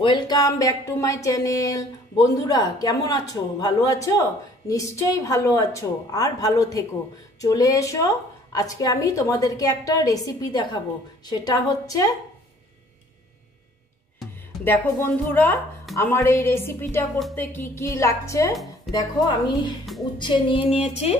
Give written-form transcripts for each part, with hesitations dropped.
Welcome back to my channel. বন্ধুরা কেমন আছো? ভালো আছো? নিশ্চয়ই ভালো আছো, আর ভালো থেকো। চলে এসো, আজকে আমি তোমাদেরকে একটা রেসিপি দেখাবো। সেটা হচ্ছে, দেখো বন্ধুরা, আমার এই রেসিপিটা করতে কি কি লাগছে দেখো। আমি উচ্ছে নিয়ে নিয়েছি।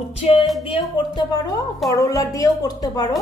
উচ্ছে দিয়েও করতে পারো, করলা দিয়েও করতে পারো,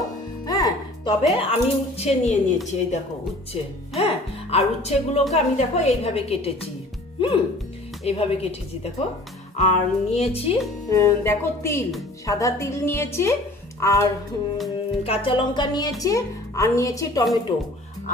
হ্যাঁ। তবে আমি উচ্ছে নিয়ে নিয়েছি, এই দেখো উচ্ছে, হ্যাঁ। আর উচ্ছেগুলোকে আমি দেখো এইভাবে কেটেছি, এইভাবে কেটেছি দেখো। আর নিয়েছি দেখো তিল, সাদা তিল নিয়েছি, আর কাঁচা লঙ্কা নিয়েছি, আর নিয়েছি টমেটো।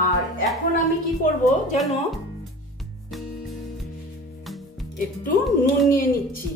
আর এখন আমি কি করব যেন, একটু নুন নিয়ে নিচ্ছি।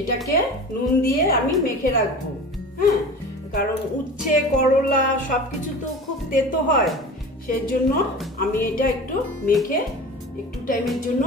এটাকে নুন দিয়ে আমি মেখে রাখবো, হ্যাঁ। কারণ উচ্ছে করলা সবকিছু তো খুব তেতো হয়, সেই জন্য আমি এটা একটু মেখে একটু টাইমের জন্য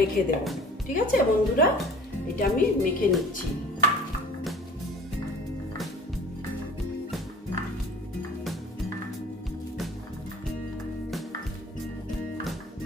রেখে দেব। ঠিক আছে বন্ধুরা, এটা আমি মেখে নিচ্ছি।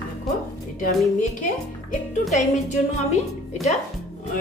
দেখো, এটা আমি মেখে একটু টাইমের জন্য আমি এটা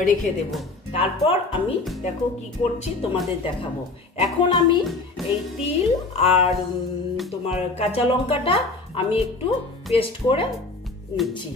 রেখে দেব। তারপর আমি দেখো কি করছি তোমাদের দেখাবো। এখন আমি এই তিল আর তোমার কাঁচা লঙ্কাটা আমি একটু পেস্ট করে নিচ্ছি।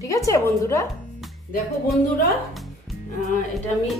ঠিক আছে বন্ধুরা, দেখো বন্ধুরা, এটা আমি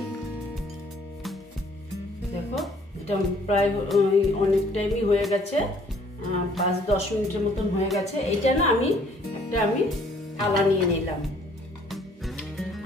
দেখো, এটা প্রায় অনেক টাইমই হয়ে গেছে, 5-10 মিনিটের মতন হয়ে গেছে। এইটা না আমি থালা নিয়ে নিলাম,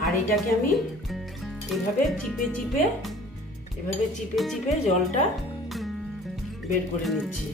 আর এটাকে আমি এভাবে চিপে চিপে জলটা বের করে নিচ্ছি।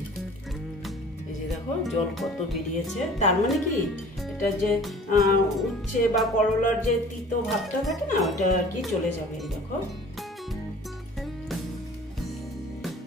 এই যে দেখো জল কত বেরিয়েছে। তার মানে কি, এটা যে উচ্ছে বা করলার যে তিতো ভাবটা থাকে না, ওটা আর কি চলে যাবে। এই দেখো,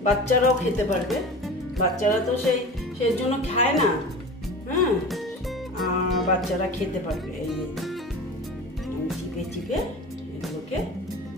বাচ্চারাও খেতে পারবে। বাচ্চারা তো সেই জন্য খায় না, হ্যাঁ। আর বাচ্চারা খেতে পারবে। এই যে আমি চিপে এগুলোকে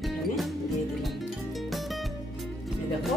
এখানে দিয়ে দিলাম। এই দেখো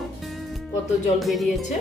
কত জল বেরিয়েছে।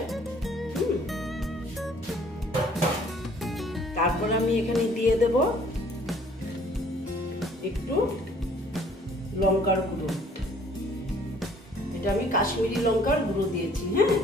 তারপর আমি এখানে দিয়ে দেব একটু লঙ্কার গুঁড়ো। এটা আমি কাশ্মীরি লঙ্কার গুঁড়ো দিয়েছি, হ্যাঁ।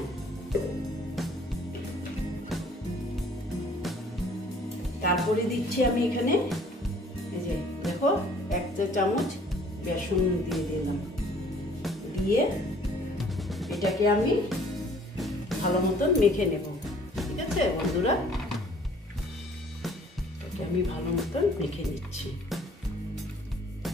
তারপরে দিচ্ছি আমি এখানে, এই যে দেখো 1 চা চামচ বেসন দিয়ে দিলাম। দিয়ে এটাকে আমি ভালো মতন মেখে নেব। ঠিক আছে বন্ধুরা, এটাকে আমি ভালো মতন মেখে নিচ্ছি।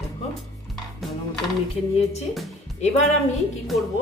দেখো ভালো মতন মেখে নিয়েছি। এবার আমি কি করব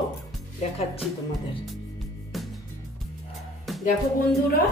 দেখাচ্ছি তোমাদের। দেখো বন্ধুরা,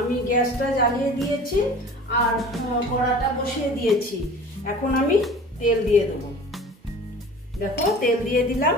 আমি গ্যাসটা জ্বালিয়ে দিয়েছি আর কড়াটা বসিয়ে দিয়েছি। এখন আমি তেল দিয়ে দেবো। দেখো তেল দিয়ে দিলাম।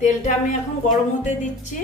তেলটা আমি এখন গরম হতে দিচ্ছি।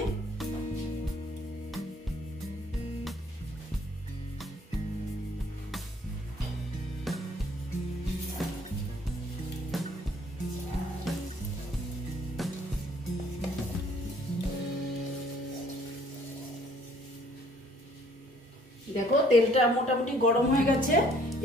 দেখো তেলটা মোটামুটি গরম হয়ে গেছে।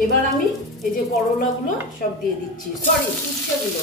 এবার আমি এই যে করলাগুলো সব দিয়ে দিচ্ছি, সরি উচ্ছেগুলো।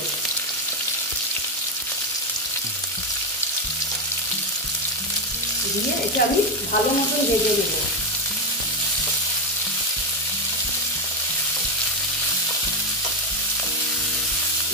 দিয়ে এটা আমি ভালো মতন ভেজে নেব।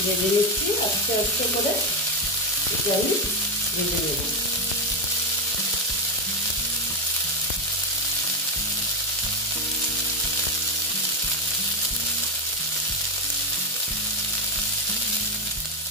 ভেজে নিচ্ছি আস্তে আস্তে করে, এটা আমি ভেজে নেব।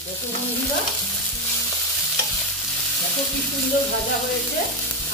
দেখো বন্ধুরা, দেখো কি সুন্দর ভাজা হয়েছে।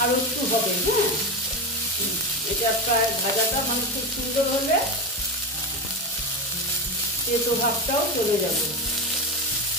আর একটু হবে, হ্যাঁ। এটা প্রায় ভাজাটা মানে খুব সুন্দর হলে তেতো ভাবটাও চলে যাবে,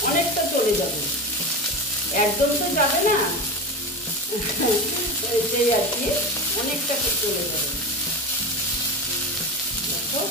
অনেকটা চলে যাবে, একদম তো যাবে না, সেই আর কি, অনেকটা চলে যাবে। দেখো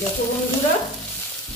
দেখো বন্ধুরা,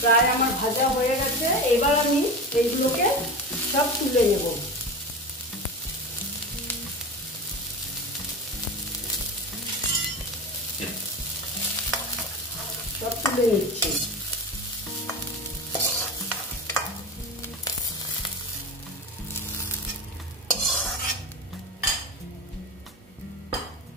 প্রায় আমার ভাজা হয়ে গেছে। এবার আমি এইগুলোকে সব তুলে নেব। সব তুলে নিচ্ছি।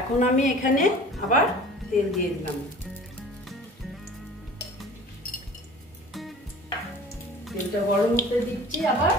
এখন আমি এখানে আবার তেল দিয়ে দিলাম। তেলটা গরম হতে দিচ্ছি। আবার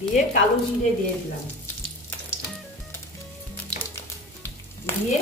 দিয়ে কালো জিরে দিয়ে দিলাম। দিয়ে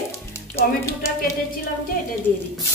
টমেটোটা কেটেছিলাম যে এটা দিয়ে দিচ্ছি।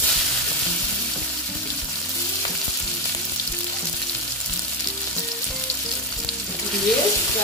দিয়ে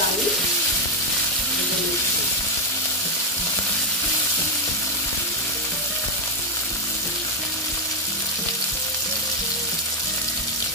আমি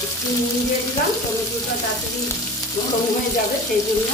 একটু নুন দিয়ে দিলাম, টমেটোটা তাড়াতাড়ি নরম হয়ে যাবে সেই জন্য।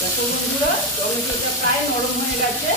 দেখো বন্ধুরা, টমেটোটা প্রায় নরম হয়ে গেছে।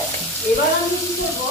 এবার আমি কি করবো,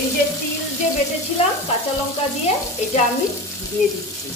এই যে তিল যে বেটেছিলাম কাঁচা লঙ্কা দিয়ে, এটা আমি দিয়ে দিচ্ছি।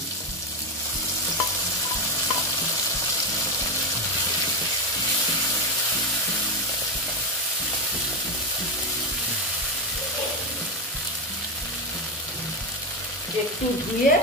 একটু ধুয়ে,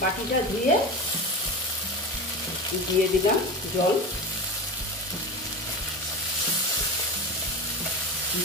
বাটিটা ধুয়ে দিয়ে দিলাম জল।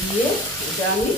দিয়ে এটা আমি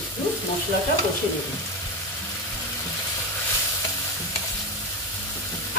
একটু মশলাটা কষে দেব।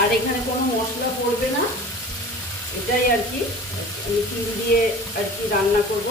আর এখানে কোনো মশলা পড়বে না, এটাই আর কি আমি তিল দিয়ে আর কি রান্না করব।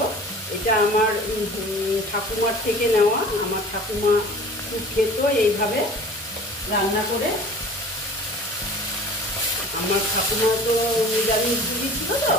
এটা আমার ঠাকুমার থেকে নেওয়া। আমার ঠাকুমা খুব খেত এইভাবে রান্না করে। আমার ঠাকুমা তো নিরামিষভোজী ছিল, তো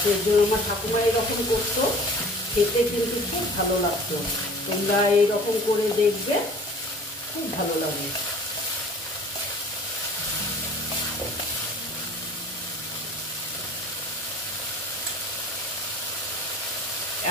সেই জন্য আমার ঠাকুমা এরকম করতো। খেতে কিন্তু খুব ভালো লাগতো। তোমরা এইরকম করে দেখবে, খুব ভালো লাগে।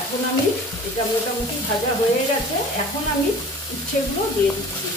এখন আমি এটা মোটামুটি ভাজা হয়ে গেছে। এখন আমি উচ্ছেগুলো দিয়ে দিচ্ছি।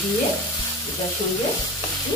দিয়ে এটার সঙ্গে একটু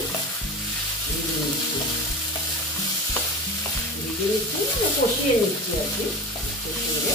ভেজে নিচ্ছি, কষিয়ে নিচ্ছি আর কি সঙ্গে।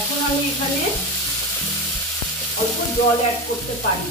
এখন আমি এখানে অল্প জল অ্যাড করতে পারি।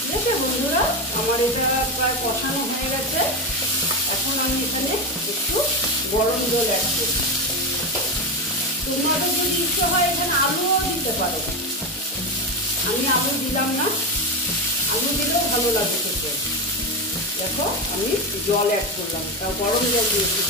ঠিক আছে বন্ধুরা, আমার এটা প্রায় কষানো হয়ে গেছে। এখন আমি এখানে একটু গরম জল অ্যাড করি। তোমাদের যদি ইচ্ছে হয় এখানে আলুও দিতে পারো। আমি আলু দিলাম না, আলু দিলেও ভালো লাগে খেতে। দেখো আমি জল অ্যাড করলাম, তাও গরম জল দিয়েছি।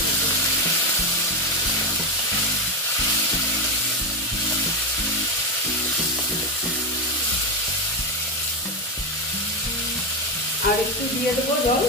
আর একটু দিয়ে দেবো জল,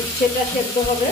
উচ্ছেটা সেদ্ধ হবে।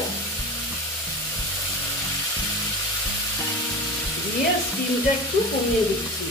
দিয়ে স্টিমটা একটু কমিয়ে দিচ্ছি।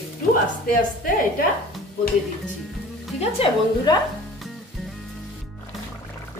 একটু আস্তে আস্তে এটা হতে দিচ্ছি। ঠিক আছে বন্ধুরা,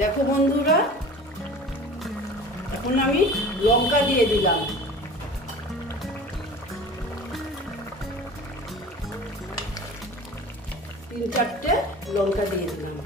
দেখো বন্ধুরা, এখন আমি লঙ্কা দিয়ে দিলাম। তিন চারটে লঙ্কা দিয়ে দিলাম।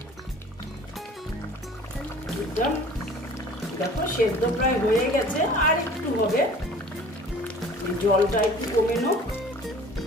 দেখো সেদ্ধ প্রায় হয়ে গেছে, আর একটু হবে। জলটা একটু কমে নো,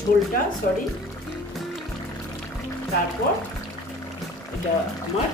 ঝোলটা সরি। তারপর এটা আমার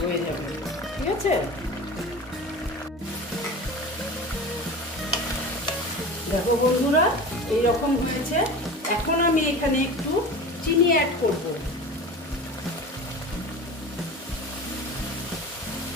হয়ে যাবে। ঠিক আছে, দেখো বন্ধুরা এইরকম হয়েছে। এখন আমি এখানে একটু চিনি অ্যাড করব।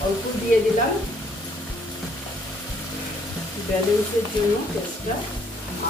অল্প দিয়ে দিলাম ব্যালেন্সের জন্য টেস্টটা।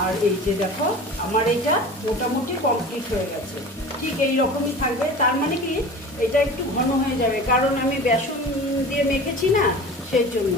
আর এই যে দেখো আমার এটা মোটামুটি কমপ্লিট হয়ে গেছে, ঠিক এই রকমই থাকবে। তার মানে কি এটা একটু ঘন হয়ে যাবে, কারণ আমি বেসন দিয়ে মেখেছি না, সেই জন্য।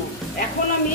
এখন আমি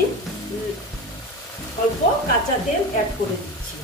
অল্প কাঁচা তেল অ্যাড করে দিচ্ছি।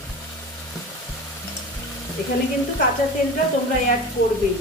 এখানে কিন্তু কাঁচা তেলটা তোমরা অ্যাড করবেই,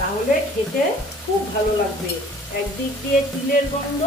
তাহলে খেতে খুব ভালো লাগবে। একদিক দিয়ে তিলের গন্ধ,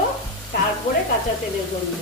তারপরে কাঁচা তেলের গন্ধ,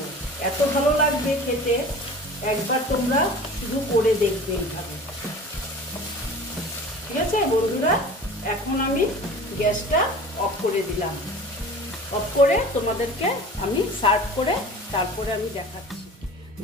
এত ভালো লাগবে খেতে। একবার তোমরা শুধু করে দেখবে এইভাবে। ঠিক আছে বন্ধুরা, এখন আমি গ্যাসটা অফ করে দিলাম। অফ করে তোমাদেরকে আমি সার্ভ করে তারপরে আমি দেখাচ্ছি।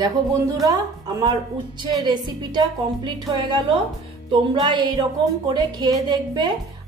দেখো বন্ধুরা, আমার উচ্ছে রেসিপিটা কমপ্লিট হয়ে গেল। তোমরা এই রকম করে খেয়ে দেখবে,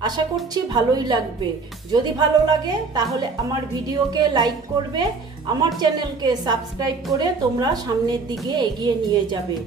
আশা করছি ভালোই লাগবে। যদি ভালো লাগে তাহলে আমার ভিডিওকে লাইক করবে, আমার চ্যানেলকে সাবস্ক্রাইব করে তোমরা সামনের দিকে এগিয়ে নিয়ে যাবে।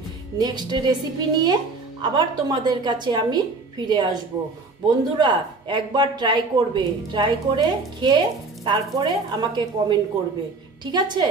নেক্সট রেসিপি নিয়ে আবার তোমাদের কাছে আমি ফিরে আসব। বন্ধুরা একবার ট্রাই করবে, ট্রাই করে খেয়ে তারপরে আমাকে কমেন্ট করবে। ঠিক আছে,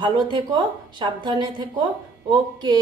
ভালো থেকো, সাবধানে থেকো। ওকে।